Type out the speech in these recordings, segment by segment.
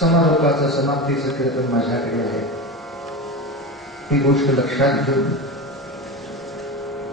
समारोपाचं समाप्तीचं कीर्तन माझ्याकडे आहे. ही गोष्ट लक्षात घेऊन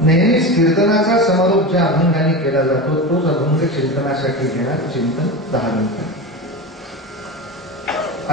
नेहमीच कीर्तनाचा समारोप ज्या अभंगाने केला जातो तोच अभंग चिंतनासाठी घेणार. चिंतन 10 मिनिटं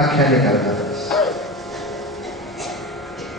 आख्याने करतातच.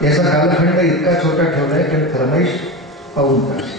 याचा कालखंड इतका छोटा ठेवलाय की फरमाईश पाहून तास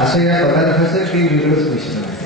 असं या पदार्थाचं काही वेगळंच मिश्रण आहे.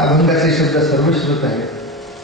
अभंगाचे शब्द सर्वश्रुत आहेत.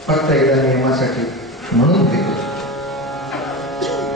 फक्त एकदा नियमासाठी म्हणून घेतो.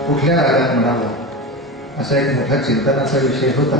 कुठल्या रागात म्हणावं असा एक मोठा चिंतनाचा विषय होता.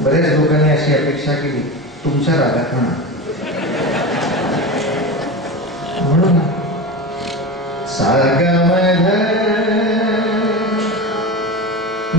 बरेच लोकांनी अशी अपेक्षा केली तुमच्या रागात म्हणा म्हणून सागमध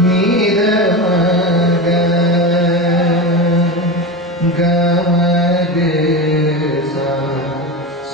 नीद मग गमग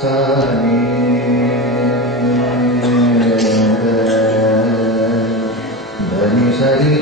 सानी धनी सरी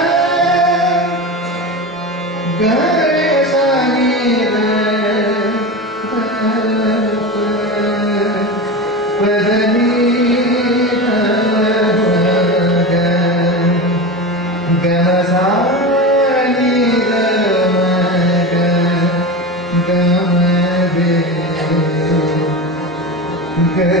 Okay.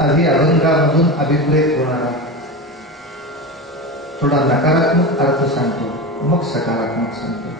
आधी अभंगामधून अभिप्रेत होणारा थोडा नकारात्मक अर्थ सांगतो, मग सकारात्मक सांगतो.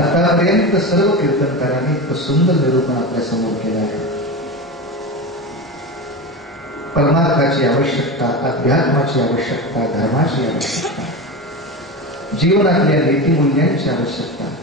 आतापर्यंत सर्व कीर्तनकारांनी एक सुंदर निरूपण आपल्या समोर केलं आहे. परमार्थाची आवश्यकता, अध्यात्माची आवश्यकता, धर्माची आवश्यकता, जीवनातल्या नीतिमूल्यांची आवश्यकता,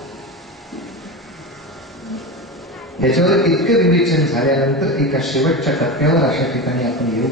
याच्यावर इतकं विवेचन झाल्यानंतर एका शेवटच्या टप्प्यावर अशा ठिकाणी आपण येऊ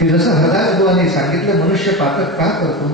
की जसं हरदासबुवांनी सांगितलं, मनुष्य पातक का करतो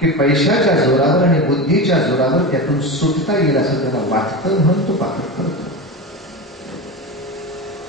की पैशाच्या जोरावर आणि बुद्धीच्या जोरावर त्यातून सुटता येईल असं त्याला वाटतं, म्हणून तो पातक करतो.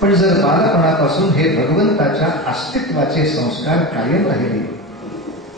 पण जर बालपणापासून हे भगवंताच्या अस्तित्वाचे संस्कार कायम राहिले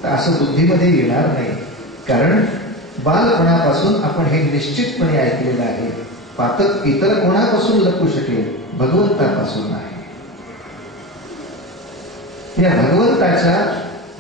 तर असं बुद्धीमध्ये येणार नाही. कारण बालपणापासून आपण हे निश्चितपणे ऐकलेलं आहे, पातक इतर कोणापासून लपू शकेल? भगवंतापासून आहे. या भगवंताच्या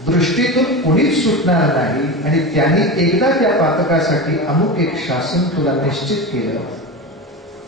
दृष्टीतून कोणीच सुटणार नाही. आणि त्यांनी एकदा त्या पातकासाठी अमुक एक शासन तुला निश्चित केलं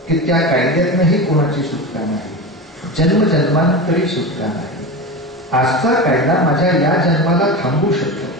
की त्या कायद्यातनंही कोणाची सुटका नाही, जन्मजन्मांतरी सुटका नाही. आजचा कायदा माझ्या या जन्माला थांबवू शकतो.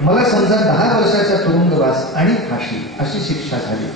मला समजा 10 वर्षाचा तुरुंगवास आणि फाशी अशी शिक्षा झाली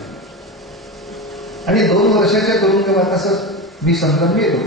आणि 2 वर्षाच्या तुरुंगवासात मी समजा मेलो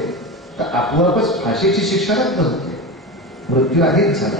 तर आपोआपच फाशीची शिक्षा रद्द होते, मृत्यू आधीच झाला.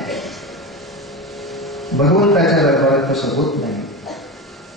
भगवंताच्या दरबारात तसं होत नाही.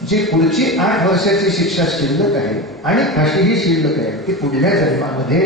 जी पुढची 8 वर्षाची शिक्षा शिल्लक आहे आणि फाशी ही शिल्लक आहे ती पुढल्या जन्मामध्ये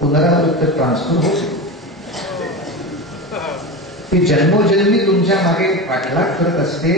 पुनरावृत्त ट्रान्सफर होते. ती जन्मोजन्मी तुमच्या मागे पाठलाग करत असते.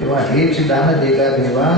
तेव्हा हेच दान देगा देवा,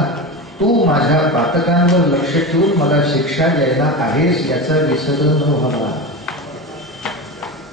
तू माझ्या पातकांवर लक्ष ठेवून मला शिक्षा द्यायला आहेस याचा विसर न व्हावा.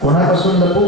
कोणापासून लपू?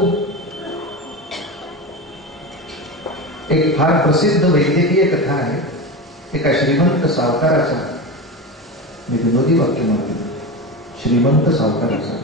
एक फार प्रसिद्ध वैद्यकीय कथा आहे. एका श्रीमंत सावकाराचा, मी विनोदी वाक्य म्हणतो, श्रीमंत सावकाराचा,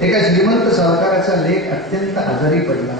एका श्रीमंत सावकाराचा लेक अत्यंत आजारी पडला.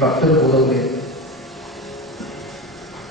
डॉक्टर बोलवले.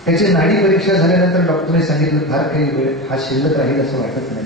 त्याची नाडी परीक्षा झाल्यानंतर डॉक्टरने सांगितलं फार काही वेळ हा शिल्लक राहील असं वाटत नाही.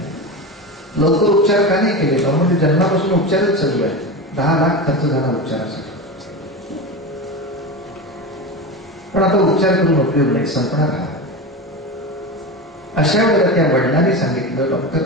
लवकर उपचार का नाही केले? म्हणजे जन्मापासून उपचारच चालू आहे. 10 लाख खर्च झाला उपचारासाठी. पण आता उपचार करून उपयोग नाही, संपणार हा. अशा वेळेला त्या वडिलांनी सांगितलं, डॉक्टर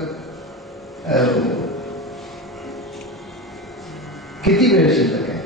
किती वेळ शिल्लक आहे?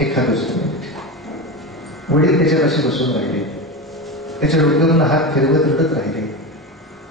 1 मिनिट. वडील त्याच्यापाशी बसून राहिले. त्याच्या डोक्यावरून हात फिरवत रडत राहिले.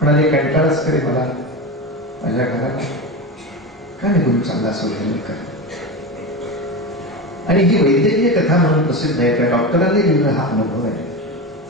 म्हणाले, कंटाळाच करे मला माझ्या घराला, का निघून चालला असं व्हायला का? आणि ही वैद्यकीय कथा म्हणून प्रसिद्ध आहे. त्या डॉक्टरांनी लिहिलेला हा अनुभव आहे.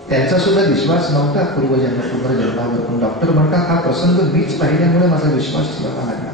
त्यांचा सुद्धा विश्वास नव्हता पुनर्जन्मावर. पण डॉक्टर म्हणतात हा प्रसंग मीच पाहिल्यामुळे माझा विश्वास ठेवावा लागला.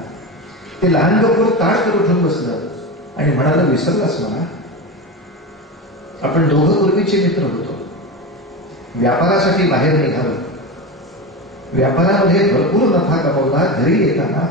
ते लहान गप्पूर ताट उठून बसलं आणि म्हणाला, विसरलास मला? आपण दोघं पूर्वीचे मित्र होतो. व्यापारासाठी बाहेर निघालो. व्यापारामध्ये भरपूर नफा कमवला. घरी येताना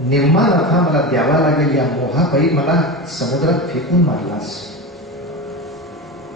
निम्मा नफा मला द्यावा लागेल या मोहापायी मला समुद्रात फेकून मारलास.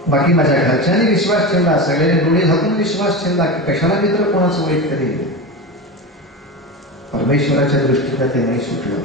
बाकी माझ्या घरच्यांनी विश्वास ठेवला, सगळ्यांनी डोळे झाकून विश्वास ठेवला की कशाला मित्र कोणाचं वाईट करेल. परमेश्वराच्या दृष्टीने ते नाही सुटलं.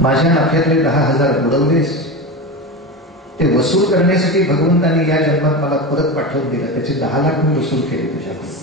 माझ्या नफ्यातले 10,000 बुडवलेस. ते वसूल करण्यासाठी भगवंतांनी या जन्मात मला परत पाठवून दिलं. त्याचे 10 लाख मी वसूल केले तुझ्याकडून.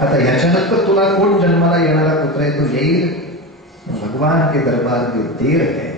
आता ह्याच्यानंतर तुला कोण जन्माला येणारा पुत्र आहे तो येईल. भगवान के दरबार में देर है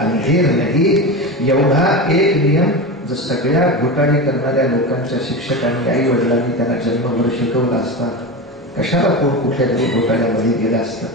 अंधेर नाही. एवढा एक नियम जर सगळ्या घोटाळे करणाऱ्या लोकांच्या शिक्षकांनी, आई वडिलांनी त्यांना जन्मभर शिकवला असता, कशाला कोण कुठल्या तरी घोटाळ्यामध्ये गेला असता.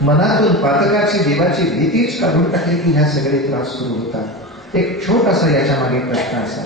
मनातून पातकाची देवाची भीतीच काढून टाकली की ह्या सगळे त्रास सुरू होतात. एक छोटासा याच्या मागे प्रश्न असा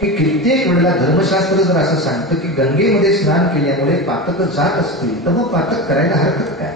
की कित्येक वेळेला धर्मशास्त्र जर असं सांगतं की गंगेमध्ये स्नान केल्यामुळे पातक जात असतील तर मग पातक करायला हरकत काय?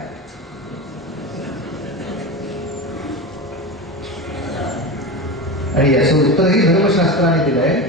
आणि याचं उत्तरही धर्मशास्त्राने दिलंय.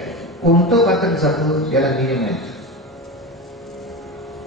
कोणतं पातक जातं याला नियम आहेत.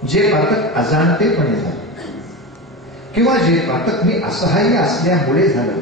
जे पातक अजाणतेपणे झालं किंवा जे पातक मी असहाय्य असल्यामुळे झालं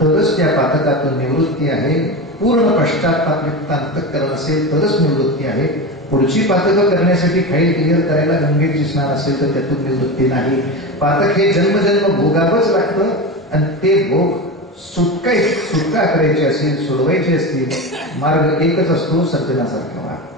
तरच त्या पातकातून निवृत्ती आहे. पूर्ण पश्चात्तापयुक्त अंतःकरण असेल तरच निवृत्ती आहे. पुढची पातकं करण्यासाठी फाईल क्लिअर करायला गंगेची स्नान असेल तर त्यातून निवृत्ती नाही. पातक हे जन्मजन्म भोगावंच लागतं आणि ते भोग सुटका करायची असेल, सोडवायची असतील, मार्ग एकच असतो, सर्जनासारखा मार्ग.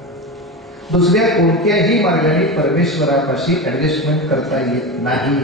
दुसऱ्या कोणत्याही मार्गाने परमेश्वरापाशी ऍडजस्टमेंट करता येत नाही.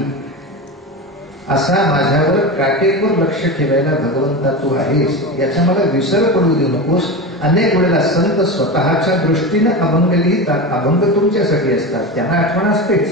असा माझ्यावर काटेकोर लक्ष ठेवायला भगवंता तू आहेस याचा मला विसर पडू देऊ नकोस. अनेक वेळेला संत स्वतःच्या दृष्टीनं अभंग लिहितात. अभंग तुमच्यासाठी असतात, त्यांना आठवण असतेच.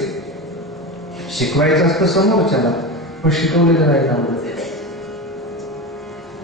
शिकवायचं असतं समोरच्याला, पण शिकवलेलं नाही आवडत.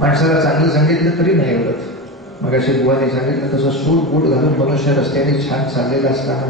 माणसाला चांगलं सांगितलं तरी नाही आवडत. मग असे बुवाने सांगितलं तसं सूट बूट घालून मनुष्य रस्त्याने छान चाललेला असताना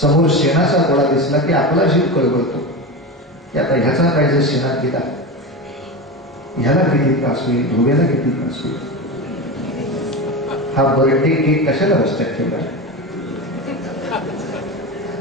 समोर शेणाचा गोळा दिसला की आपला जीव कळवळतो की आता ह्याचा काय जर शेणात गेला, ह्याला किती त्रास होईल, ध्रुव्याला किती त्रास होईल. हा बर्थडे केक कशाला रस्त्यात ठेवला.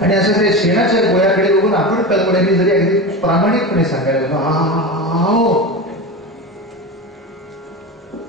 आणि असं ते शेणाच्या गोळ्याकडे बघून आपण कळवळ्यांनी जरी अगदी प्रामाणिकपणे सांगायला लागलो,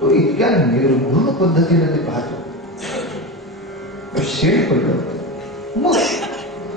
तो इतक्या निर्घृण पद्धतीने ते पाहतो. शेण पडलं होतं, मग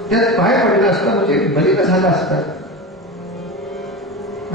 त्यात पाय पडला असता म्हणजे बलिदा झाला असता.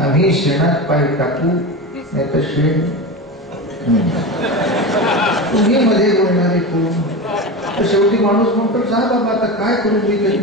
आम्ही शेणात पाय टाकू नाही तर शेण तुम्ही मध्ये बोलणारे कोण. शेवटी माणूस म्हणतो जा बाबा आता काय करू मी तरी.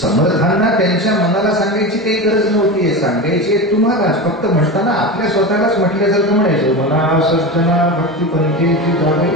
समर्थांना त्यांच्या मनाला सांगायची काही गरज नव्हती, सांगायची तुम्हाला. फक्त म्हणताना आपल्या स्वतःलाच म्हटल्यासारखं म्हणायचं, मना सज्जना भक्ती पंथेची जावे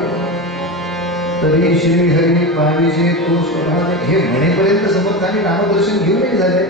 तरी श्री हरी पाहिजे तो स्वभाव. हे म्हणेपर्यंत समर्थांनी नामदर्शन घेऊनही झाले.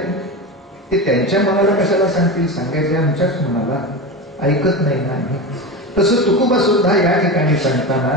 ते त्यांच्या मनाला कशाला सांगतील, सांगायचे आमच्याच मनाला. ऐकत नाही ना. तसं तुकोबा सुद्धा या ठिकाणी सांगताना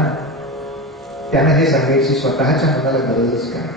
त्याने हे सांगायची स्वतःच्या मनाला गरजच काय.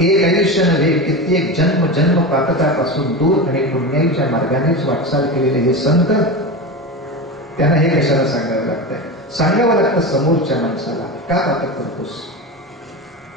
एक आयुष्य नव्हे कित्येक जन्म जन्म पातकापासून दूर आणि पुण्याईच्या मार्गानेच वाटचाल केलेले हे संत, त्यांना हे कशाला सांगावं लागतंय. सांगावं लागतं समोरच्या माणसाला, का पातक करतोस,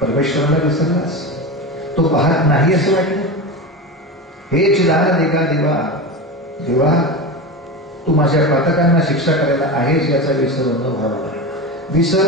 परमेश्वराला विसरलास, तो पाहत नाही असं वाटलं. हेच दान देगा देवा, देवा तू माझ्या पातकांना शिक्षा करायला आहेस याचा विसर न व्हावा. विसर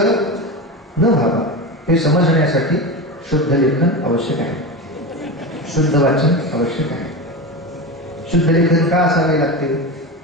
न व्हावा हे समजण्यासाठी शुद्ध लेखन आवश्यक आहे, शुद्ध वाचन आवश्यक आहे. शुद्ध लेखन का असावे लागते,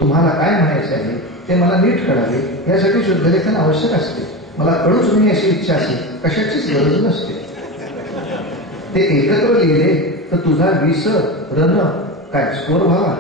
तुम्हाला काय म्हणायचे आहे ते मला नीट कळावे यासाठी शुद्ध लेखन आवश्यक असते. मला कळूच नाही अशी इच्छा असेल, कशाचीच गरज नसते. ते एकत्र लिहिले तर तुझा विसरण काय स्कोर व्हावा.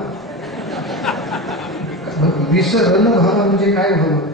विसरण व्हावा म्हणजे काय व्हावं.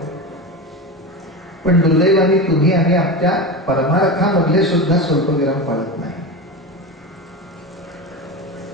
पण दुर्दैवाने तुम्ही आणि आपल्या परमार्थामधले सुद्धा स्वल्पविराम पाळत नाही.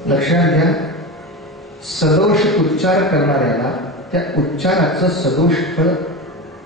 लक्षात घ्या, सदोष उच्चार करणाऱ्याला त्या उच्चाराचं सदोष फळ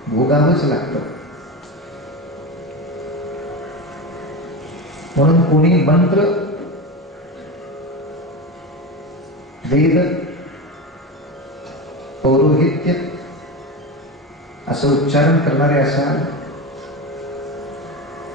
भोगावंच लागतं. म्हणून कोणी मंत्र, वेद, पौरोहित्य असं उच्चारण करणारे असाल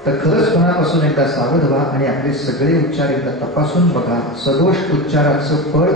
तर खरंच कोणापासून एकदा सावध व्हा आणि आपले सगळे उच्चार एकदा तपासून बघा. सदोष उच्चाराचं फळ,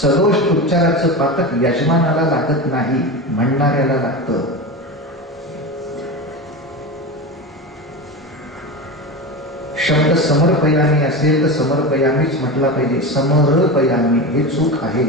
सदोष उच्चाराचं पातक यजमानाला लागत नाही, म्हणणाऱ्याला लागतं. शब्द समर्पयामी असेल तर समर्पयामीच म्हटला पाहिजे, समर्पयामी हे चूक आहे.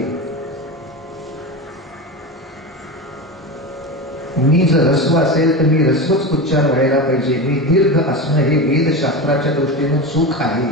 मी जर ह्रस्व असेल तर मी ह्रस्वच उच्चार व्हायला पाहिजे. मी दीर्घ असणं हे वेदशास्त्राच्या दृष्टीने चूक आहे.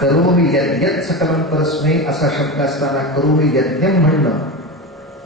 करोमि यज्ञ सकलं परस्मै असा शब्द असताना करोमि यज्ञम म्हणणं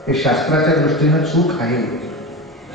हे शास्त्राच्या दृष्टीने चूक आहे.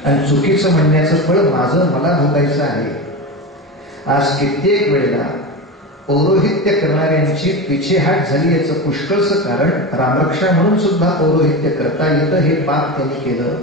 आणि चुकीचं म्हणण्याचं फळ माझं मला भोगायचं आहे. आज कित्येक वेळेला पौरोहित्य करणाऱ्यांची पिछेहाट झाली याचं पुष्कळचं कारण रामरक्षा म्हणून सुद्धा पौरोहित्य करता येतं हे पाप त्यांनी केलं.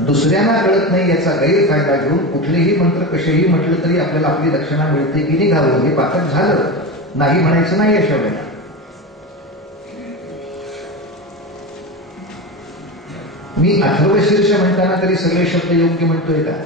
दुसऱ्यांना कळत नाही याचा गैरफायदा घेऊन कुठलेही मंत्र कसेही म्हटलं तरी आपल्याला आपली दक्षिणा मिळते की निघावं, हे पातक झालं. नाही म्हणायचं नाही अशा वेळेला. मी अथर्वशीर्ष म्हणताना तरी सगळे शब्द योग्य म्हणतोय का.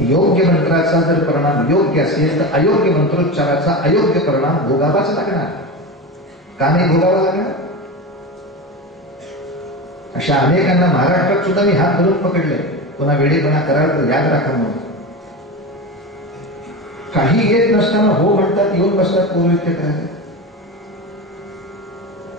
योग्य मंत्राचा जर परिणाम योग्य असेल तर अयोग्य मंत्रोच्चाराचा अयोग्य परिणाम भोगावाच लागणार. का नाही भोगावा लागणार. अशा अनेकांना महाराष्ट्रात सुद्धा मी हात धरून पकडले. पुन्हा वेळेपणा कराल तर याद राखा म्हणून. काही येत नसताना हो म्हणतात, येऊन बसतात पौरोहित्य करायला.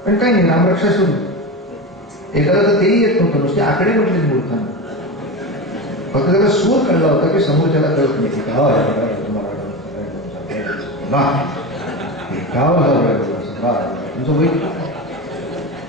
पण काही नाही, रामरक्षा सुरू. एखादा तर तेही येत नव्हतं, नुसते आकडे म्हटले मूर्खांना. फक्त त्याला सूर कळला होता की समोरच्याला कळत नाही. तुमचं वय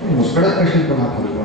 मुस्कडत कशी पण हा फरक.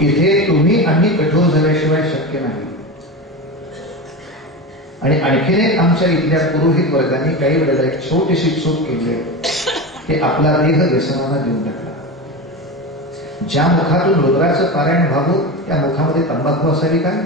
इथे तुम्ही आणि कठोर झाल्याशिवाय शक्य नाही. आणि आणखीन एक आमच्या इथल्या पुरोहित वर्गाने काही वेळेला एक छोटीशी चूक केली आहे की आपला देह व्यसनाला देऊन टाकला. ज्या मुखातून रुद्राचं पारायण व्हावं त्या मुखामध्ये तंबाखू असावी काय?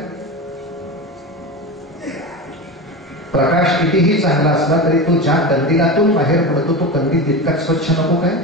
प्रकाश कितीही चांगला असला तरी तो ज्या कंदिलातून बाहेर पडतो तो कंदील तितकाच स्वच्छ नको काय?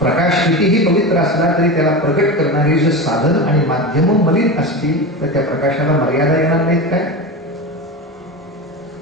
प्रकाश कितीही पवित्र असला तरी त्याला प्रगट करणारे जे साधन आणि माध्यम मलिन असतील तर त्या प्रकाशाला मर्यादा येणार नाहीत काय?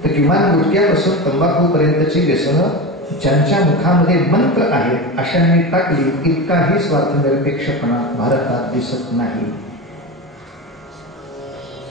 तर किमान गुटख्यापासून तंबाखू पर्यंतची व्यसनं ज्यांच्या मुखामध्ये मंत्र आहेत अशांनी टाकली, इतकाही स्वार्थनिरपेक्षपणा भारतात दिसत नाही.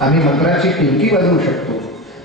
आम्ही मंत्राची टिलकी वाजवू शकतो,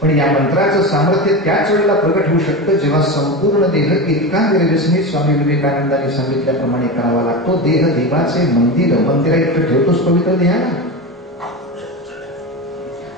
पण या मंत्राचं सामर्थ्य त्याच वेळेला प्रगट होऊ शकतं जेव्हा संपूर्ण देह इतका निर्व्यसनी स्वामी विवेकानंदांनी सांगितल्याप्रमाणे करावा लागतो. देह देवाचे मंदिरा इतकं ठेवतोच पवित्र देहाला.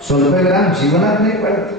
स्वल्पविराम जीवनात नाही पडत,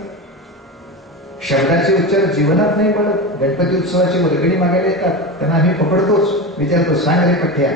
शब्दाचे उच्चार जीवनात नाही पडत. गणपती उत्सवाची वर्गणी मागायला येतात, त्यांना आम्ही पकडतोच, विचारतो सांग रे पठ्या,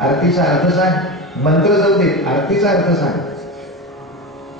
आरतीचा अर्थ सांग. मंत्र जाऊ दे, आरतीचा अर्थ सांग.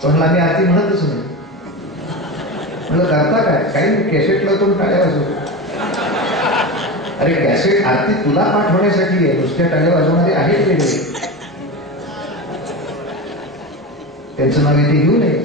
पण आम्ही आरती म्हणतच नाही. म्हणलं करता काय? काही कॅसेट लावतो टाळ्या वाजवतो. अरे कॅसेट आरती तुला पाठवण्यासाठी आहे, नुसत्या टाळ्या वाजवणारे आहेत वेगळे, त्यांचं नाव इथे घेऊ नये.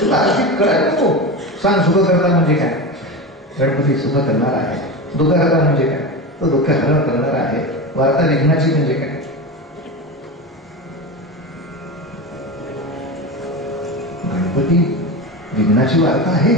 तुला आरती कळायला नको. सांग सुख करता म्हणजे काय? गणपती सुख करणार आहे. दुःख करता म्हणजे काय? तो दुःख हरण करणार आहे. वार्ता विघ्नाची म्हणजे काय? गणपती विघ्नाची वार्ता आहे.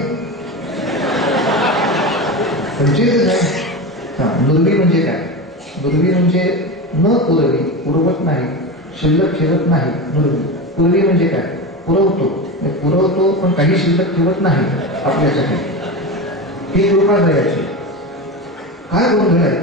पंचेतच आहे. दुर्वी म्हणजे काय? दुर्वी म्हणजे न पुरवी, पुरवत नाही, शिल्लक ठेवत नाही. दुर्वी. पुरवी म्हणजे काय? पुरवतो, पुरवतो पण काही शिल्लक ठेवत नाही आपल्यासाठी. ही कृपा द्यायची. काय गोंधळ आहे?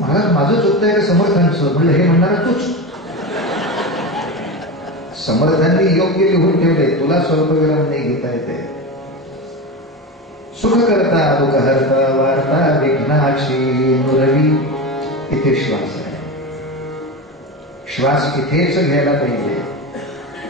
महाराज माझं चुकतंय का समर्थांचं? म्हणलं हे म्हणणार तूच. समर्थांनी योग्य लिहून ठेवले, तुला स्वल्पविराम नाही घेता येते. सुख करता दुःख हरता वार्ता विघ्नाची नुरवी. इथे श्वास आहे. श्वास इथेच घ्यायला पाहिजे.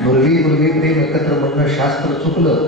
नुरवी पूर्वी प्रेम एकत्र म्हणणं शास्त्र चुकलं.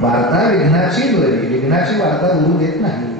वार्ता विघ्नाची नुरवी, विघ्नाची वार्ता उरू देत नाही.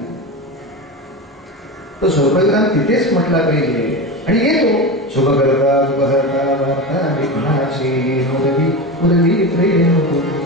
तो स्वल्पविराम तिथेच म्हटला पाहिजे आणि येतो. सुख करता दुःख हरता वार्ता विघ्नाची नुरवी पूर्वी प्रेम.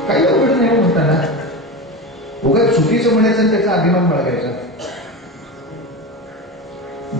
काही अवघड नाही म्हणताना उगाच चुकीचं म्हणायचं आणि त्याचा अभिमान बाळगायचा.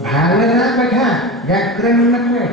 भावना बघा, व्याकरण नको.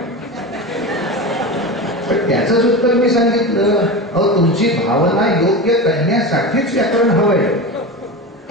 पण त्याचंच उत्तर मी सांगितलं. अहो तुमची भावना योग्य करण्यासाठीच व्याकरण हवंय.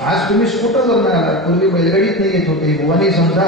आज तुम्ही स्कूटरवर आला, पूर्वी बैलगाडीत नाही येत होते. बुवाने समजा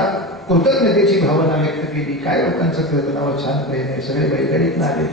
कृतज्ञतेची भावना व्यक्त केली. काय लोकांचं कीर्तनावर छान प्रेम आहे, सगळे बैलगाडीत ना आले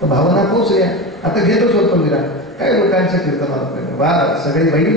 तर भावना पोचल्या. आता घेतोच होतो विराम. काय लोकांचं कीर्तनावर प्रेम, वा सगळे बैल.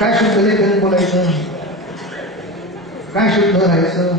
काय शुद्ध लेखन बोलायचं, काय शुद्ध राहायचं.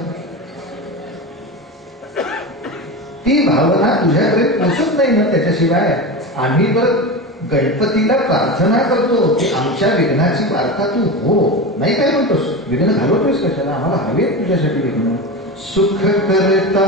ती भावना तुझ्याकडे पोचत नाही ना त्याच्याशिवाय. आम्ही परत गणपतीला प्रार्थना करतो की आमच्या विघ्नाची वार्ता तू हो. नाही काय म्हणतोस, विघ्न घालवतोस कशाला? आम्हाला हवे तुझ्यासाठी विघ्न. सुख करता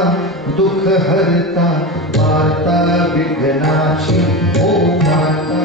दुःख हरता वार्ता विघ्नाची हो माता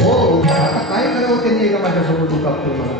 हो. आता काय करावं त्यांनी एका माझ्यासोबत दुःख आपतो मला.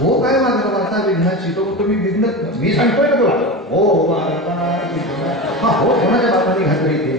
हो काय वार्ता विघ्नाची? तो तुम्ही विघ्न मी सांगतोय ना तुला. हो वार्ता विघ्न. हा हो कोणाच्या बाबांनी घातलं इथे?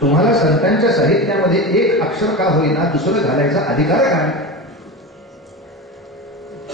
तुम्हाला संतांच्या साहित्यामध्ये एक अक्षर का होईना दुसरं घालायचा अधिकार काय?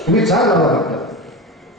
तुम्ही 4 लावा फक्त.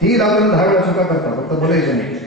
ती लावताना 10 वेळा चुका करता, फक्त बोलायचं नाही.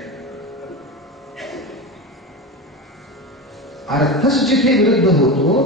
अर्थच जिथे विरुद्ध होतो.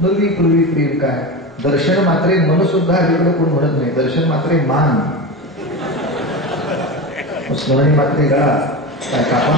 पूर्वी पूर्वी प्रेम काय? दर्शन मात्रे मन सुद्धा अलीकडे कोण म्हणत नाही. दर्शन मात्रे मान, स्मरणी मात्रे गळा. काय कापा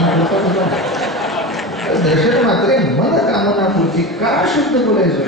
दर्शन मात्रे मन कामना पूर्ती. का शुद्ध बोलायचं?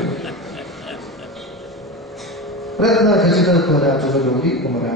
रत्न खचित खोरा तुझ गौरी कुमरा.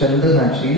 चंदनाची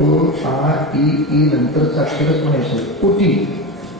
ओ आ ई नंतरचं अक्षरच म्हणायचं. उटी.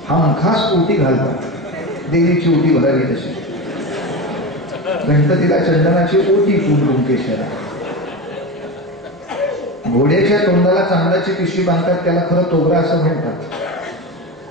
हमखास उटी घालतात. देवीची उटी भरावी तशी. गणपतीला चंदनाची ओटी कुंकुम केशरा. घोड्याच्या तोंडाला चांदण्याची पिशवी बांधतात, त्याला खरं तोगरा असं म्हणतात.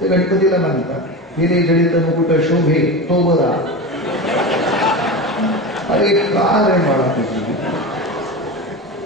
ते गणपतीला बांधतात. हिरे जडित मुकुट शोभे तो बरा. अरे का रे बाळा तुझी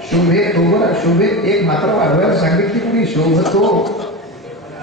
शोभे तो बरा. शोभे एक मात्र वाढवायला सांगितली की शोभतो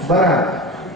बरा.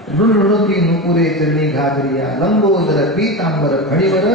लुणलुणती नुपुरे चरणी घागरिया लंबोदर पीतांबर खडीवर.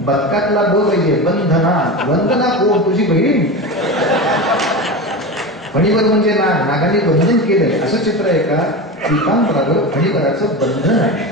बदकातला ब पाहिजे बंधना. वंदना कोण? तुझी बहीण. फणीवर म्हणजे नाग. नागाने बंधन केलंय असं चित्र आहे का? पीतांबरावर फणीवराचं बंधन आहे.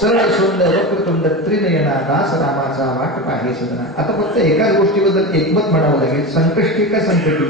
सरळ सुंदर वक्रतुंड त्रिनयना दास रामाचा वाट पाहे सदना. आता फक्त एकाच गोष्टीबद्दल एकमत म्हणावं लागेल. संकष्टी का संकटी?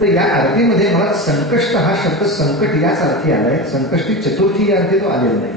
तर या आरतीमध्ये मला संकष्ट हा शब्द संकट याच अर्थी आलाय. संकष्टी चतुर्थी या अर्थी तो आलेला नाही.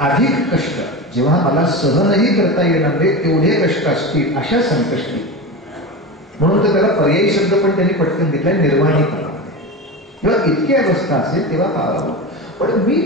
अधिक कष्ट जेव्हा मला सहनही करता येणार नाही तेवढे कष्ट असतील अशा संकष्टी. म्हणून तर त्याला पर्यायी शब्द पण त्यांनी पटकन दिलाय निर्वाणी करा. जेव्हा इतकी अवस्था असेल तेव्हा पाहावं. पण मी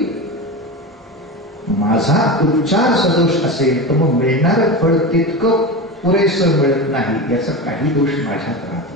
माझा उच्चार सदोष असेल तर मग मिळणारं फळ तितकं पुरेसं मिळत नाही याचा काही दोष माझ्यात राहतो.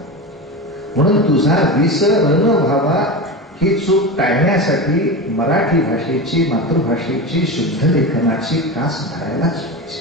म्हणून तुझा विसरण व्हावा ही चूक टाळण्यासाठी मराठी भाषेची मातृभाषेची शुद्ध लेखनाची कास धरायलाच पाहिजे.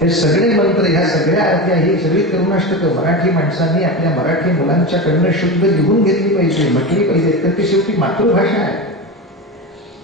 हे सगळे मंत्र ह्या सगळ्या अर्थ्या ही सगळी करुणाष्टकं मराठी माणसांनी आपल्या मराठी मुलांच्याकडनं शुद्ध लिहून घेतली पाहिजे, म्हटली पाहिजे. तर ती शेवटी मातृभाषा आहे.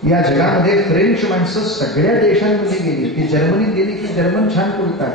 या जगामध्ये फ्रेंच माणसं सगळ्या देशांमध्ये गेली की जर्मनीत गेली की जर्मन छान बोलतात,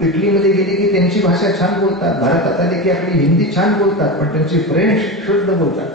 इटलीमध्ये गेली की त्यांची भाषा छान बोलतात, भारतात आले की आपली हिंदी छान बोलतात पण त्यांची फ्रेंच शुद्ध बोलतात.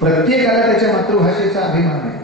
प्रत्येकाला त्याच्या मातृभाषेचा अभिमान आहे.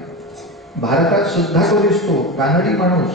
भारतात सुद्धा तो दिसतो कानडी माणूस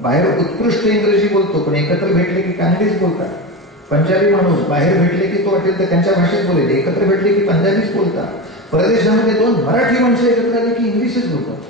बाहेर उत्कृष्ट इंग्रजी बोलतो पण एकत्र भेटले की कानडीच बोलतात. पंजाबी माणूस बाहेर भेटले की तो वाटेल तर त्यांच्या भाषेत बोलेल, एकत्र भेटले की पंजाबीच बोलतात. परदेशामध्ये दोन मराठी माणसं एकत्र आली की इंग्लिशच बोलतात.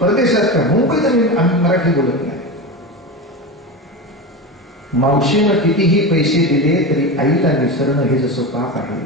परदेशात का मुंबईत आम्ही मराठी बोलत नाही. मावशीनं कितीही पैसे दिले तरी आईला विसरणं हे जसं पाप आहे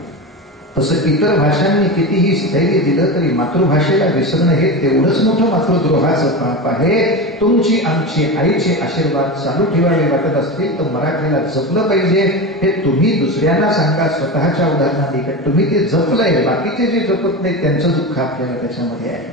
तसं इतर भाषांनी कितीही स्थैर्य दिलं तरी मातृभाषेला विसरणं हे तेवढंच मोठं मातृद्रोहाचं पाप आहे. तुमची आमची आईचे आशीर्वाद चालू ठेवावे वाटत असतील तर मराठीला जपलं पाहिजे. हे तुम्ही दुसऱ्यांना सांगा स्वतःच्या उदाहरणाने कारण तुम्ही ते जपलंय. बाकीचे जे जपत नाही त्यांचं दुःख आपल्याला त्याच्यामध्ये आहे.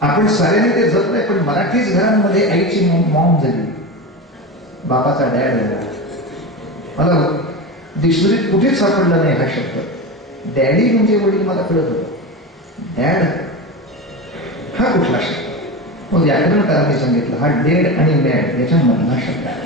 आपण साऱ्यांनी ते जपलंय पण मराठीच घरांमध्ये आईची मॉम झाली, बाबाचा डॅड झाला. मला डिक्शनरीत कुठेच सापडला नाही हा शब्द. डॅडी म्हणजे वडील मला कळत होतं. डॅड हा कुठला शब्द? मग व्याकरणकारांनी सांगितलं हा डेड आणि डॅड याच्या मधला शब्द आहे.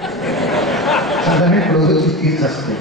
साधारण प्रवृत्ती तीच असते.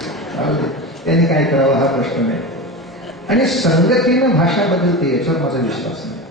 त्यांनी काय करावं हा प्रश्न नाही. आणि संगतीनं भाषा बदलते याच्यावर माझा विश्वास नाही.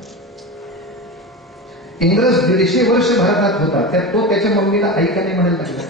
इंग्रज 150 वर्ष भारतात होता त्यात तो त्याच्या मम्मीला आई का नाही म्हणायला लागला?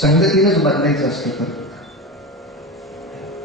संगतीनंच बदलायचं असतं. तर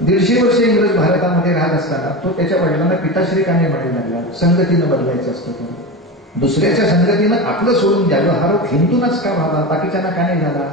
150 वर्ष इंग्रज भारतामध्ये राहत असताना तो त्याच्या वडिलांना पिताश्री का नाही म्हणायला लागला? संगतीनं बदलायचं असतं. तर दुसऱ्याच्या संगतीनं आपलं सोडून द्यावं हा रोग हिंदूनच का व्हावा, बाकीच्यांना का नाही झाला?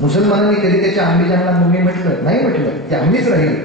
मुसलमानांनी कधी त्याच्या आंबीजांना मम्मी म्हटलं नाही? म्हटलं ते आम्हीच राहील.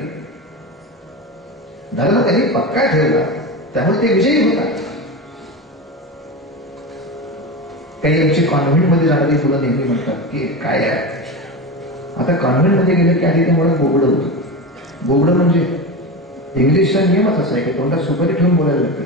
धर्म त्यांनी पक्का ठेवला त्यामुळे ते विजयी होतात. काही आमची कॉन्व्हेंटमध्ये जाणारी मुलं नेहमी म्हणतात की काय आहे आता कॉन्व्हेंटमध्ये गेलं की आधी ते मला बोबडं होतं. बोबडं म्हणजे इंग्लिशचा नियमच असा आहे की तोंडात सुपारी ठेवून बोलायला लागतं.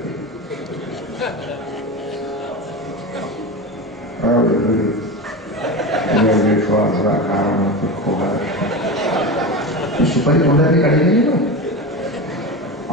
सुपारी तोंडातली काढली नाही ना.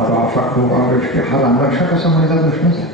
आता असा खूप आवडते हा रामरक्षा कसा म्हणायचा प्रश्नच आहे.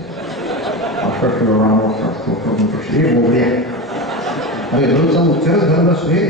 बोबड्या अरे रोजचा उच्चारच घालत असतो. हे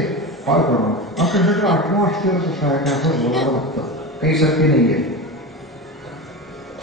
काय करणार असं आठवं असतेच असं आहे काय असं बोलावं लागतं. काही शक्य नाहीये.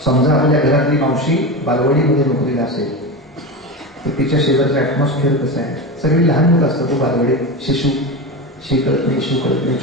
समजा आपल्या घरातली मावशी बालवाडीमध्ये नोकरीला असेल तर तिच्या शेजारचं ऍटमॉस्फिअर कसं आहे? सगळी लहान मुलं असतात. तो बालवाडीत शिशू कळत नाही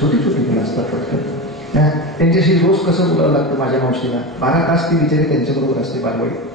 छोटी छोटी मुलं असतात. पटकन त्यांच्याशी रोज कसं बोलावं लागतं माझ्या मावशीला. 12 तास ती बिचारी त्यांच्याबरोबर असते बालवाडीत.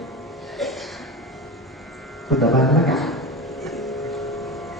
तो दबा आणला का?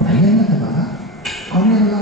नाही आणला दबा. कोणी आणला?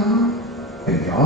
तुला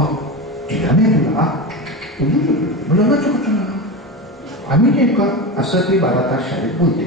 आम्ही नाही का? असं ती 12 तास शाळेत बोलते.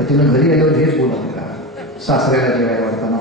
तिनं घरी आल्यावर हेच बोलत का? सासऱ्याला जेवायला वाटताना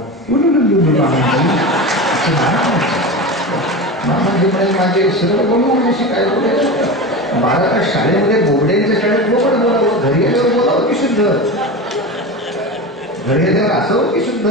मामा जे माझे सरळ बोलून माझ्याशी काय बोलायचं बाळाच्या शाळेमध्ये बोर्डेच्या शाळेत बोबड बोलावं, घरी आल्यावर बोलावं की शुद्ध, घरी आल्यावर असावं की शुद्ध.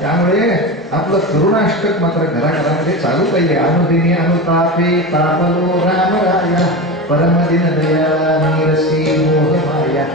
त्यामुळे आपलं करुणाष्टक मात्र घराघरामध्ये चालू पाहिजे. अनुदिनी अनुतापे तापलो राम राया परमदिन दयाला नीरसी मोह माया.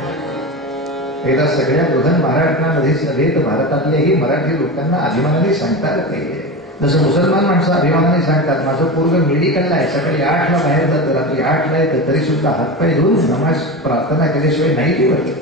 एकदा सगळ्या बृहन महाराष्ट्रामध्येच नव्हे तर भारतातल्याही मराठी लोकांना अभिमानाने सांगता आलं पाहिजे. जसं मुसलमान माणसं अभिमानाने सांगतात, माझं पोरग मेडिकलला आहे, सकाळी 8ला बाहेर जातं, रात्री 8ला येतं, तरी सुद्धा हातपाय धुवून नमाज प्रार्थना केल्याशिवाय नाही दिवस.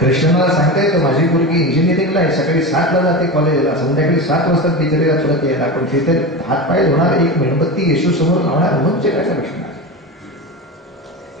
ख्रिश्चनाला सांगता येतं, माझी मुलगी इंजिनिअरिंगला आहे, सकाळी 7ला जाते कॉलेजला, संध्याकाळी 7 वाजता बिचारीला परत यायला, पण तिथे हातपाय धुणार, एक मेणबत्ती येशू समोर लावणार, मग जगाचा प्रश्न.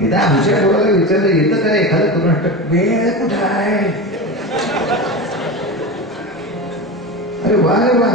एकदा आमच्या पोराला विचारलं, येतं काय एखादं करुणाष्टक? वेळ कुठं आहे? अरे वा रे वा.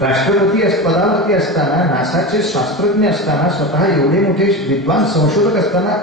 राष्ट्रपती पदावरती असताना, नासाचे शास्त्रज्ञ असताना, स्वतः एवढे मोठे विद्वान संशोधक असताना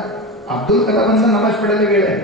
अब्दुल कलामांना नमाज पडायला वेळ आहे.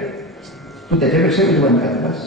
तू त्याच्यापेक्षा विद्वान करलास.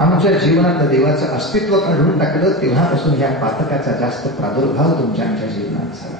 आमच्या जीवनात देवाचं अस्तित्व काढून टाकलं तेव्हापासून ह्या पातकाचा जास्त प्रादुर्भाव तुमच्या आमच्या जीवनात झाला.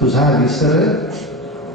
तुझा विसर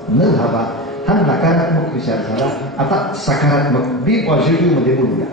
न व्हावा हा नकारात्मक विचार झाला. आता सकारात्मक, बी पॉझिटिव्ह मध्ये बोलूया.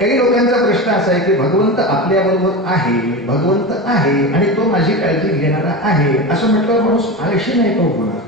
काही लोकांचा प्रश्न असा आहे की भगवंत आपल्याबरोबर आहे, भगवंत आहे आणि तो माझी काळजी घेणारा आहे असं म्हटलं माणूस आळशी नाही तो होणार.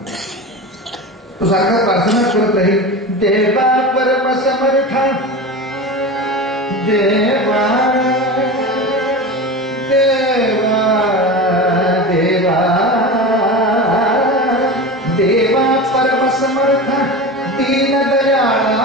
तो सारखा प्रार्थना करत राहील, देवा परम समर्था देवा देवा देवा देवा परम समर्था दीन दयाळा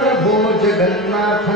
प्रभो जगन्नाथ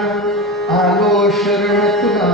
आलो शरण तुला,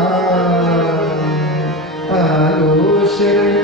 आलो शरण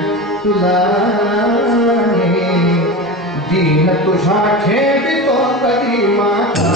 तुला, दीन तुझा ठेवितो कधी माता.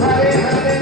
हरे हरे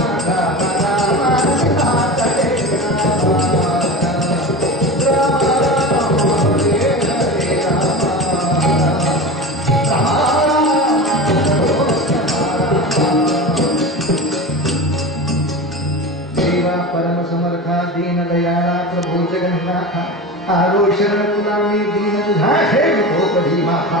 आलो शरण तुला मी दीन तुझा ठेवितो कधी माथा.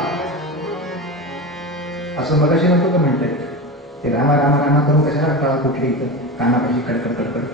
असं मगाशी नको का म्हणताय? ते रामा रामा रामा करून कशाला टाळा कुठली इथं कानापाशी कडकड कडकड.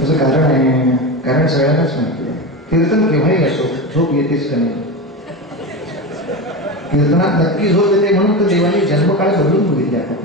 तसं कारण आहे, कारण सगळ्यांनाच माहिती आहे. कीर्तन केव्हाही असो झोप येतेच का नाही? कीर्तनात नक्की झोप येते म्हणून तर देवाने जन्मकाळ बदलून बघितले आपण.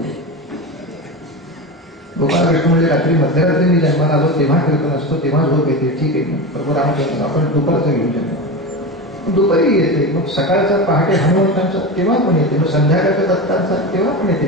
गोपाळकृष्ण म्हणजे रात्री मध्यरात्री मी जन्माला आलो तेव्हा कीर्तन असतो, तेव्हा झोप येते, ठीक आहे. प्रभू रामचंद्र आपण दुपारचं घेऊ जन्म, दुपारी येते. मग सकाळचा पहाटे हनुमंतांचा तेव्हा पण येते, मग संध्याकाळचा दत्तांचा तेव्हा पण येते.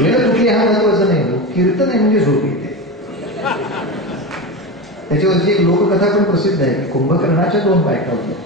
वेळ कुठली हा महत्वाचा नाही, कीर्तन आहे म्हणजे झोप येते. त्याच्यावरची एक लोककथा पण प्रसिद्ध आहे. कुंभकर्णाच्या 2 बायका होत्या.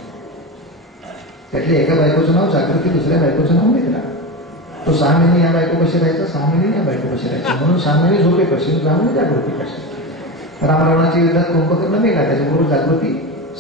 त्यातल्या एका बायकोचं नाव जागृती, दुसऱ्या बायकोचं नाव मित्रा. तो 6 महिने या बायको कशी राहायचा, 6 महिने या बायको कशी राहायची, म्हणून 6 महिने झोपे कशी, 6 महिने जागृती कशी. रामरावणाच्या युद्धात कुंभकर्ण मेला, त्याच्याबरोबर जागृती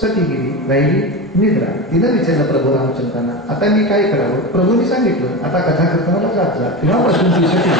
सती गेली, राहिली निद्रा. तिनं विचारलं प्रभू रामचंद्रांना, आता मी काय करावं? प्रभूंनी सांगितलं, आता कथा कीर्तनाला जात जा. तेव्हापासून ती सती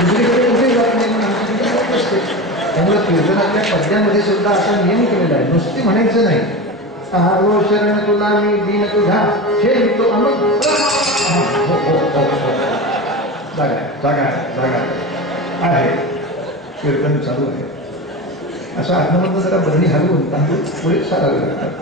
दुसरीकडे कुठे जात नाही म्हणून आमची तिला जात असते. त्यामुळे कीर्तनातल्या पद्यामध्ये सुद्धा असा नियम केलेला आहे, नुसती म्हणायचं नाही. आलो शरण तुला मी दीन तुझा हे तो अमृत जागा जागा जागा आहे. कीर्तन चालू आहे. असं आत्ममधनं जरा बरणी हलवून तांदूळ पुढे सारावे लागतात.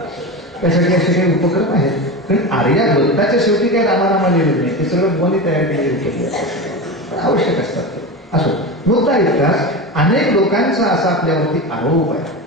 त्यासाठी असे काही उपक्रम आहेत. पण आर्या ग्रंथाच्या शेवटी काही रामारामा लिहिलेलं नाही, ते सगळं बोनी तयार केलेली आवश्यक असतात. असो, मुद्दा इतकाच, अनेक लोकांचा असा आपल्यावरती आरोप आहे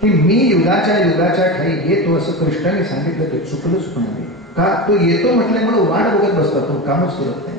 की मी युगाच्या ठाई येतो असं कृष्णाने सांगितलं, ते चुकलंच म्हणाले. का? तो येतो म्हटल्यामुळे वाट बघत बसतात, तो कामच करत नाही.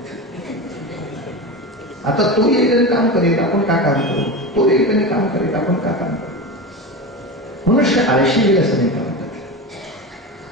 आता तो येईल काम करेल, आपण का काम करू? तो येईल आणि काम करेल, आपण का काम करू? मनुष्य आळशी येईल असं नाही का म्हणतात.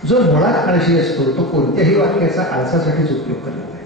जो मुळात आळशी असतो तो कोणत्याही वाक्याचा आळसासाठीच उपयोग करणार आहे,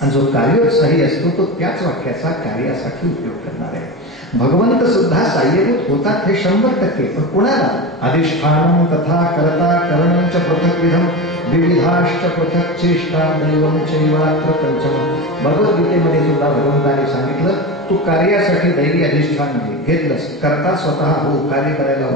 आणि जो कार्योत्साही असतो तो त्याच वाक्याचा कार्यासाठी उपयोग करणार आहे. भगवंत सुद्धा साह्यभूत होतात हे 100%. पण कुणाला? अधिष्ठानं तथा करता करणं च पृथक्विधं विविधाश्च पृथक् चेष्टा दैवं चैवात्र पंचमं. भगवद्गीतेमध्ये सुद्धा भगवंताने सांगितलं, तू कार्यासाठी दैवी अधिष्ठान घेतलंस, करता स्वतः हो, कार्य करायला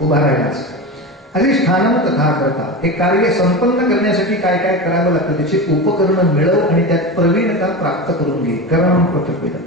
उभा राहिलास. अधिष्ठानं तथा करता, हे कार्य संपन्न करण्यासाठी काय काय करावं लागतं त्याची उपकरणं मिळव आणि त्यात प्रवीणता प्राप्त करून घे. करणं पृथक्विधं.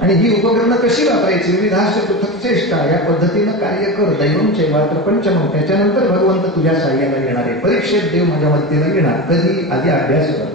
आणि ही उपकरणं कशी वापरायची? विविधाश्च पृथक् चेष्टा, या पद्धतीनं कार्य कर. दैवं चैवात्र पंचमं. त्याच्यानंतर भगवंत तुझ्या साह्याला येणार आहे. परीक्षेत देव माझ्या मदतीला येणार. कधी? आधी अभ्यास कर,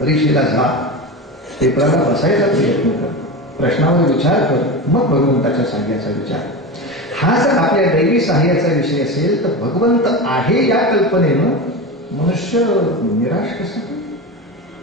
परीक्षेला जा, पेपराला बसायचा प्रयत्न कर, प्रश्नावर विचार कर, मग भगवंताच्या साह्याचा विचार. हा जर आपल्या दैवी साह्याचा विषय असेल तर भगवंत आहे या कल्पनेनं मनुष्य निराश कसा?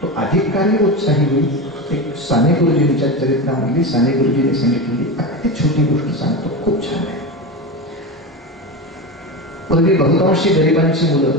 तो अधिक कार्य उत्साही होईल. एक साने गुरुजींच्या चरित्रामधली साने गुरुजींनी सांगितलेली अगदी छोटी गोष्ट सांगतो, खूप छान आहे. पूर्वी बहुतांशी गरिबांची मुलं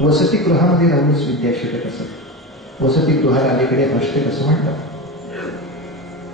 वसतिगृहामध्ये राहूनच विद्या शिकत असत. वसतिगृहाला अलीकडे हॉस्टेल असं म्हणतात.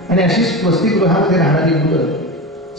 आणि अशीच वसतिगृहामध्ये राहणारी मुलं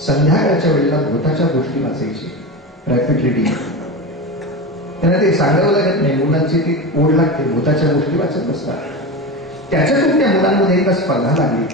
संध्याकाळच्या वेळेला भूताच्या गोष्टी वाचायची, रॅपिड रिडिंग. त्यांना ते सांगावं लागत नाही, मुलांची ती ओढ लागते, भूताच्या गोष्टी वाचत असतात. त्याच्यातून त्या मुलांमध्ये एकदा स्पर्धा लागली.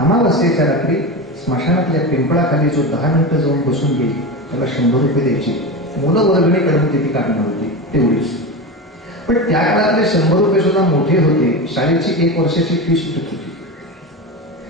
अमावास्येच्या रात्री स्मशानातल्या पिंपळाखाली जो 10 मिनिटं जाऊन बसून गेली त्याला 100 रुपये द्यायची. मुलं वर्गणी करून ती काढणं होती तेवढीच. पण त्या काळातले 100 रुपये सुद्धा मोठे होते. शाळेची 1 वर्षाची फी सुटत होती.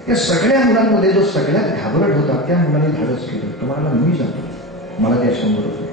या सगळ्या मुलांमध्ये जो सगळ्यात घाबरट होता त्या मुलाने धाडस केलं, तुम्हाला मी जातो, मला द्या 100 रुपये.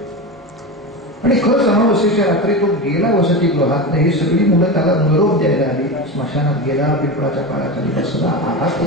आणि खरंच अमावस्येच्या रात्री तो गेला वसतिगृहात. ही सगळी मुलं त्याला निरोप द्यायला आली. स्मशानात गेला, पिंपळाच्या पायाखाली बसला, आहात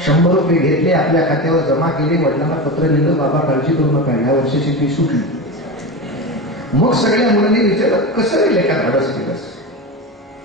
100 रुपये घेतले, आपल्या खात्यावर जमा केले, वडिलांना पत्र लिहिलं, बाबा काळजी करू नका, ह्या वर्षाची फी सुटली. मग सगळ्या मुलांनी विचारलं, कसं रे लेका धाडस केलंस,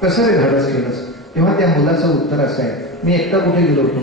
कसं रे धाडस केलंस? तेव्हा त्या मुलाचं उत्तर असं आहे, मी एकटा कुठे गेलो होतो?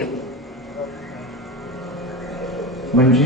म्हणजे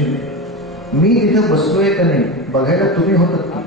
मी तिथं बसलोय का नाही बघायला तुम्ही होतात का?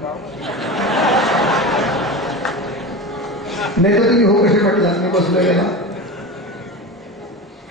नाही तर तुम्ही हो कसे म्हटलं मी बसलोय ना.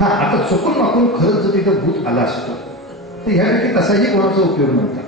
हा, आता चुकून वाकून खरंच जर तिथं भूत आला असतो तर ह्यापैकी तसाही कोणाचा उपयोग नव्हता.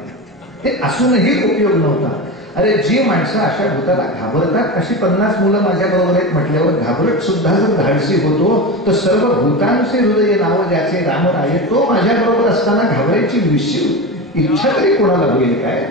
ते असूनही उपयोग नव्हता. अरे जी माणसं अशा भूताला घाबरतात अशी 50 मुलं माझ्या बरोबर आहेत म्हटल्यावर घाबरट सुद्धा जर धाडसी होतो तर सर्व भूतांचे हृदय नाव ज्याचे रामराय तो माझ्या बरोबर असताना घाबरायची विषय इच्छा तरी कोणाला होईल काय?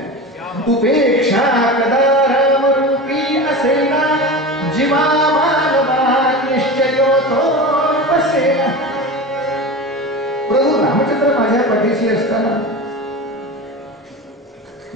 उपेक्षा कदा रामरूपी असेना जीवा मानवा निश्चयो तो बसेना. प्रभू रामचंद्र माझ्या पाठीशी असताना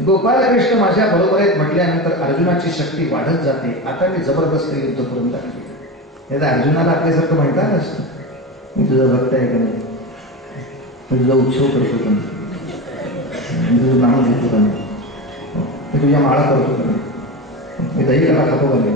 गोपालकृष्ण माझ्या बरोबर आहेत म्हटल्यानंतर अर्जुनाची शक्ती वाढत जाते. आता मी जबरदस्त युद्ध करून टाकले. नाही तर अर्जुनाला आपल्यासारखं म्हणता नसतं, मी तुझा भक्त आहे का नाही, मी तुझा उत्सव करतो का नाही, मी तुझं नाव घेतो का नाही, मी तुझ्या माळा करतो का नाही, मी दही कला खातो का नाही.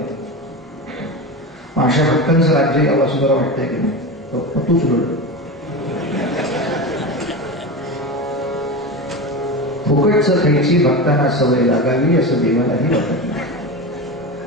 अशा भक्तांचं राज्य या वसुंधरा वाटतंय की नाही, तूच बोल. फुकटचं खायची भक्तांना सवय लागावी असं देवालाही वाटत नाही.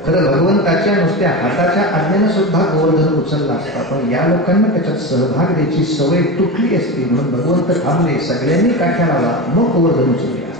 खरं भगवंताच्या नुसत्या हाताच्या आज्ञेनं सुद्धा गोवर्धन उचलला असता, पण या लोकांना त्याच्यात सहभाग द्यायची सवय तुटली असती म्हणून भगवंत थांबले, सगळ्यांनी काठ्या लावला, मग गोवर्धन उचलला.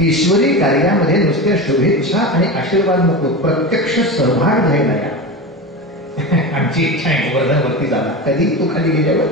ईश्वरी कार्यामध्ये नुसत्या शुभेच्छा आणि आशीर्वाद नको, प्रत्यक्ष सहभाग घ्यायला या. आमची इच्छा आहे गोवर्धन वरती झाला, कधी तू खाली गेल्यावर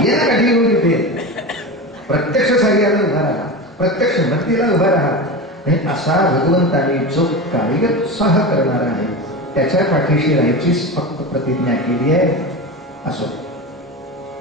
ये ना काठी घेऊन इथे, प्रत्यक्ष साह्याला उभा राहा, प्रत्यक्ष मदतीला उभा राहा. आणि असा भगवंताने जो कार्यगत उत्साह करणारा आहे त्याच्या पाठीशी राहायचीच फक्त प्रतिज्ञा केली आहे. असो,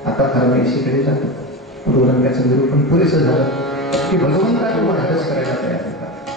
आता फरमाईशीकडे जातो. गुरुरंगाचं निरूपण पुरेसं झालं की भगवंताला धाडस करायला तयार होतात.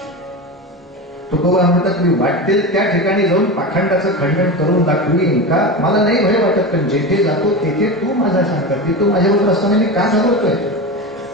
तुकोबा म्हणतात, मी वाटेल त्या ठिकाणी जाऊन पाखंडाचं खंडन करून दाखवीन का, मला नाही भय वाटत, पण जेथे जातो तेथे तू माझा सांगतात की तू माझ्याबरोबर असताना मी का घाबरतोय.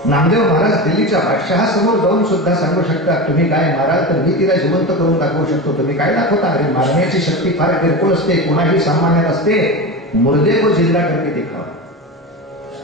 नामदेव महाराज दिल्लीच्या बादशहासमोर जाऊन सुद्धा सांगू शकतात, तुम्ही काय माराल तर मी तिला जिवंत करून दाखवू शकतो. तुम्ही काय दाखवता? अरे मारण्याची शक्ती फार किरकोळ असते, कोणाही सामान्य असते. मुर्दे को जिंदा करके दिखावा.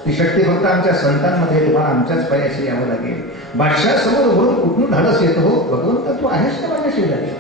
ती शक्ती फक्त आमच्या संतांमध्ये, तुम्हाला आमच्याच पायाशी यावं लागेल. बादशाह समोर उभं कुठून धाडस येतो, हो भगवंत तू आहेस का माझ्या शेजारी?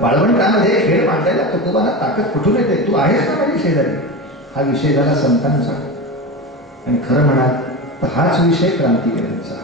वाळवंटामध्ये खेळ बांधायला तुकोबाला ताकद कुठून येते, तू आहेस का माझ्या शेजारी? हा विषय झाला संतांचा. आणि खरं म्हणाल तर हाच विषय क्रांतिवीरांचा.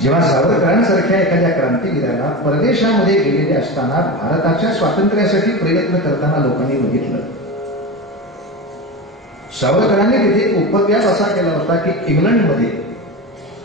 जेव्हा सावरकरांसारख्या एखाद्या क्रांतिवीराला परदेशामध्ये गेलेले असताना भारताच्या स्वातंत्र्यासाठी प्रयत्न करताना लोकांनी बघितलं, सावरकरांनी तिथे एक उपद्व्याप असा केला होता की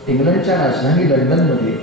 इंग्लंडच्या राजधानी लंडनमध्ये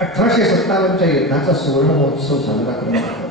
1857च्या युद्धाचा सुवर्ण महोत्सव साजरा करण्यात आला.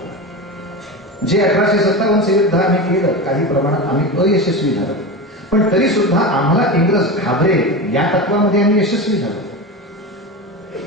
जे 1857 युद्ध आम्ही केलं, काही प्रमाणात आम्ही अयशस्वी झालो, पण तरी सुद्धा आम्हाला इंग्रज घाबरेल या तत्वामध्ये आम्ही यशस्वी झालो.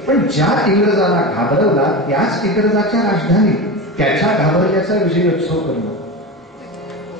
पण ज्या इंग्रजाला घाबरवला त्याच इंग्रजाच्या राजधानीत त्याच्या घाबरल्याचा विजय उत्सव करणं.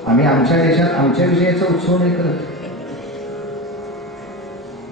आम्ही आमच्या देशात आमच्या विजयाचा उत्सव नाही करत,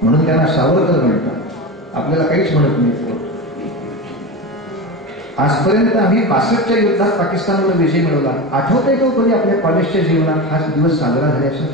म्हणून त्यांना सावरकर म्हणतात, आपल्याला काहीच म्हणत नाही. आजपर्यंत आम्ही 62च्या युद्धात पाकिस्तानवर विजय मिळवला. आठवतंय का कधी आपल्या कॉलेजच्या जीवनात हा दिवस साजरा झाल्याचा?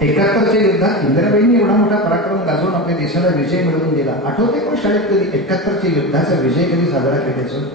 71च्या युद्धात इंदिराबाईंनी एवढा मोठा पराक्रम गाजवून आपल्या देशाला विजय मिळवून दिला. आठवते कोण शाळेत कधी 71च्या युद्धाचा विजय कधी साजरा केल्याचं?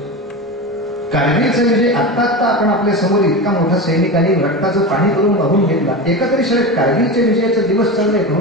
कारगिलचा विजय आत्ता आपण आपल्या समोर इतका मोठा सैनिकांनी रक्ताचं पाणी करून वाहून घेतला. एका तरी शाळेत कारगिलच्या विजयाचा दिवस चाललाय का?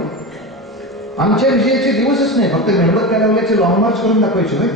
आमच्या विजयाचे दिवसच नाही, फक्त मेणबत्त्या लावल्याचे लॉंग मार्च करून दाखवायचे होय.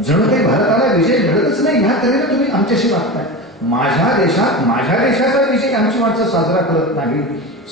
जणू काही भारताला विजय मिळतच नाही ह्या तऱ्हेने तुम्ही आमच्याशी वागताय. माझ्या देशाचा विजय आमची माणसं साजरा करत नाही.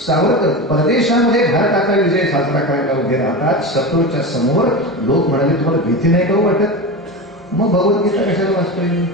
सावरकर परदेशामध्ये भारताचा विजय साजरा करायला उभे राहतात. शत्रूच्या समोर लोक म्हणाले, तुम्हाला भीती नाही का वाटत? मग भगवद्गीता कशाला वाचतोय?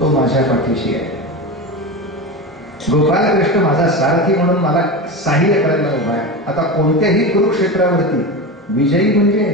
तो माझ्या पाठीशी आहे. गोपालकृष्ण माझा सारथी म्हणून मला सहाय्य करायला उभा आहे. आता कोणत्याही कुरुक्षेत्रावरती विजयी म्हणजे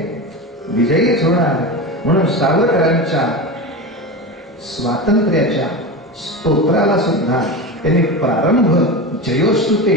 विजयीच होणार. म्हणून सावरकरांच्या स्वातंत्र्याच्या स्तोत्राला सुद्धा त्यांनी प्रारंभ जयोस्तुते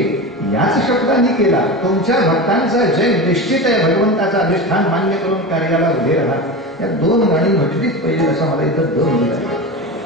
याच शब्दांनी केला. तुमच्या भक्तांचा जय निश्चित आहे, भगवंताचा अधिष्ठान मान्य करून कार्याला उभे राहा. या 2 गाणी म्हटलीच पाहिजे असा मला इथं दम दिलाय.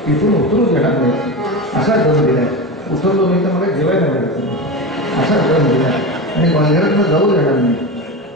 इथून उतरू देणार नाही असा दम दिलाय. उतरलो नाही तर मला जेवायला मिळत नाही असा दम दिलाय. आणि ग्वाल्हेरातनं जाऊ देणार नाही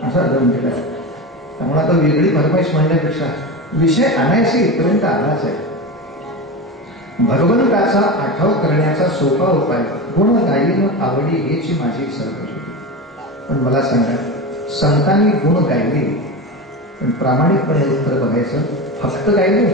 असा दम दिलाय. त्यामुळे आता वेगळी फरमाईश म्हणण्यापेक्षा विषय आणायची इथपर्यंत आलाच आहे. भगवंताचा आठव करण्याचा सोपा उपाय गुण गायीनं आवडी हेची माझी सरकार होती. पण मला सांगा, संतांनी गुण गायले पण प्रामाणिकपणे उत्तर बघायचं, फक्त गायले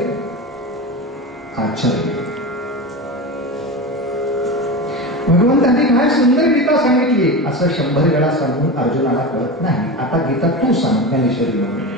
आचरले. भगवंतांनी काय सुंदर गीता सांगितली असं 100 वेळा सांगून अर्जुनाला कळत नाही. आता गीता तू सांग ज्ञानेश्वरी म्हणून.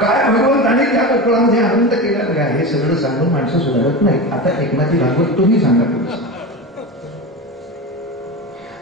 काय भगवंतांनी त्या कोकणामध्ये आनंद केला बघा. हे सगळं सांगून माणसं सुधारत नाही. आता एकनाथी भागवत तुम्ही सांगा.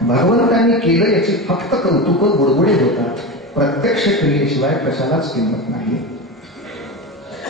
भगवंतांनी केलं याची फक्त कौतुक बुडबुडे होतात. प्रत्यक्ष क्रियेशिवाय कशालाच किंमत नाही.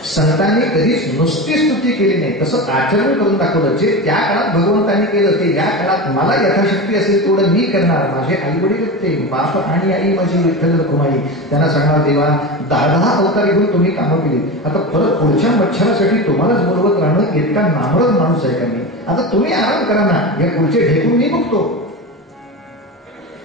संतांनी कधीच नुसती स्तुती केली नाही, तसं आचरण करून दाखवलं. जे त्या काळात भगवंतांनी केलं ते या काळात मला यथाशक्ती असेल तेवढं मी करणार. माझे आई वडील ते बाप आणि आई माझी विठ्ठल रखुमाई, त्यांना सांगणार देवा 10 अवतार घेऊन तुम्ही कामं केली. आता परत पुढच्या मच्छरासाठी तुम्हालाच बोलवत राहणं इतका नामरद माणूस आहे का मी? आता तुम्ही आराम करा ना, या पुढचे ढेकून मी बघतो,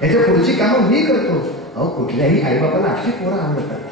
याच्या पुढची कामं मी करतो. अहो कुठल्याही आईबापाला अशी पोरं आवडतात.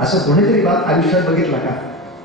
असं कोणीतरी बाप आयुष्यात बघितला का?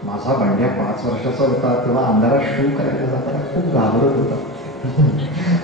माझा भांड्या 5 वर्षाचा होता तेव्हा अंधारात शू करायला जाताना खूप घाबरत होता,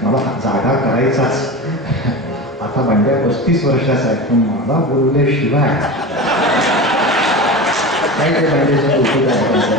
मला जागा करायचाच. आता भांड्या 35 वर्षाचा आहे, पण मला बोलल्याशिवाय काय ते भांड्याचं डोकं जायचं.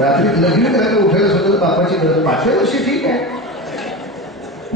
रात्री लग्न करायला उठायला सुद्धा बापाची गरज. 5व्या वर्षी ठीक आहे,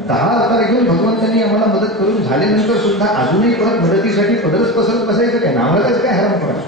10 अवतार घेऊन भगवंतांनी आम्हाला मदत करून झाल्यानंतर सुद्धा अजूनही परत मदतीसाठी पदरच पसरत बसायचं काय? नावालाच काय हराम करा.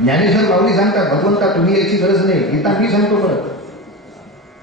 ज्ञानेश्वर माऊली सांगतात भगवंता तुम्ही यायची गरज नाही. गीता मी सांगतो परत.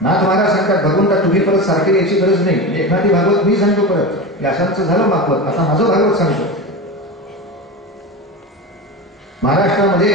नाथ महाराज सांगतात भगवंता तुम्ही परत सारखे यायची गरज नाही. एकनाथी भागवत मी सांगतो परत. व्यासांचं झालं मागवत, आता माझं भागवत सांगतो. महाराष्ट्रामध्ये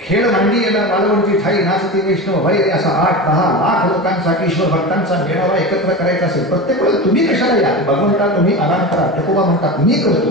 खेळ मांडी येणार मालवणची ठाई नाचती वैष्णव भाई असा 8-10 लाख लोकांचा ईश्वर भक्तांचा मेळावा एकत्र करायचा असेल, प्रत्येक वेळेला तुम्ही कशाला या? भगवंता तुम्ही आराम करा. ठकोबा म्हणतात मी करतो.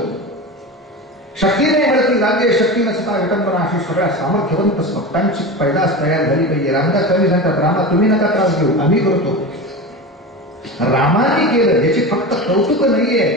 शक्ती नाही मिळती लागे शक्ती नसता विटंबना अशी सगळ्या सामर्थ्यवंत भक्तांची पैदास तयार झाली पाहिजे. रामदास स्वामी सांगतात, रामा तुम्ही नका त्रास घेऊ, आम्ही करतो. रामाने केलं याची फक्त कौतुक नाहीये,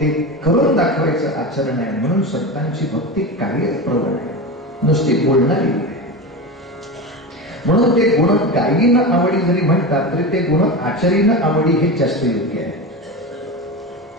ते करून दाखवायचं आचरण आहे. म्हणून संतांची भक्ती कार्यच प्रवण आहे, नुसती बोलणारी आहे. म्हणून ते गुण गायीनं आवडी जरी म्हणतात तरी ते गुण आचरीनं आवडी हे जास्त योग्य आहे.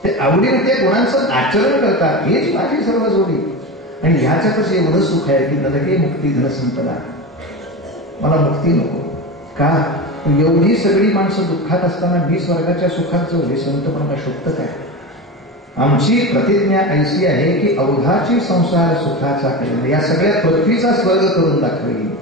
ते आवडीने ते गुणांचं आचरण करतात, हेच माझी सर्व जोडी. आणि ह्याच्यातच एवढं सुख आहे की नरके मुक्ती धनसंपदा. मला मुक्ती नको का? एवढी सगळी माणसं दुःखात असताना मी स्वर्गाच्या सुखात जाऊ, हे संतपणाला शोभत काय? आमची प्रतिज्ञा ऐशी आहे की अवघाची संसार सुखाचा करेल, या सगळ्या पृथ्वीचा स्वर्ग करून दाखवेल.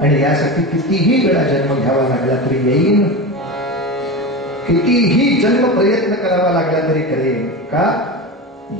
आणि यासाठी कितीही वेळा जन्म घ्यावा लागला तरी येईन, कितीही जन्म प्रयत्न करावा लागला तरी करेन. का?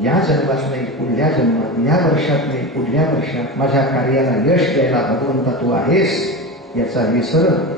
या जन्मात नाही, पुढल्या जन्मात, या वर्षात नाही, पुढल्या वर्षात माझ्या कार्याला यश द्यायला भगवंता तू आहेस याचा विसर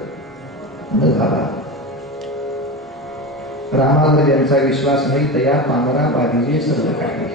न झाला. रामावर ज्यांचा विश्वास नाही तया पामरा बाधीजे सर्व काही.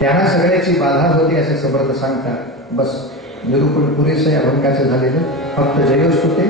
त्यांना सगळ्याची बाधा होती असे समर्थ सांगतात. बस निरूपण पुरेसं अभंगाचं झालेलं. फक्त जयोस्तुते,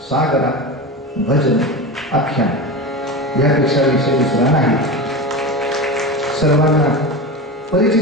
सागरा, भजन, आख्यान यापेक्षा विषय दुसरा नाही. सर्वांना परिचित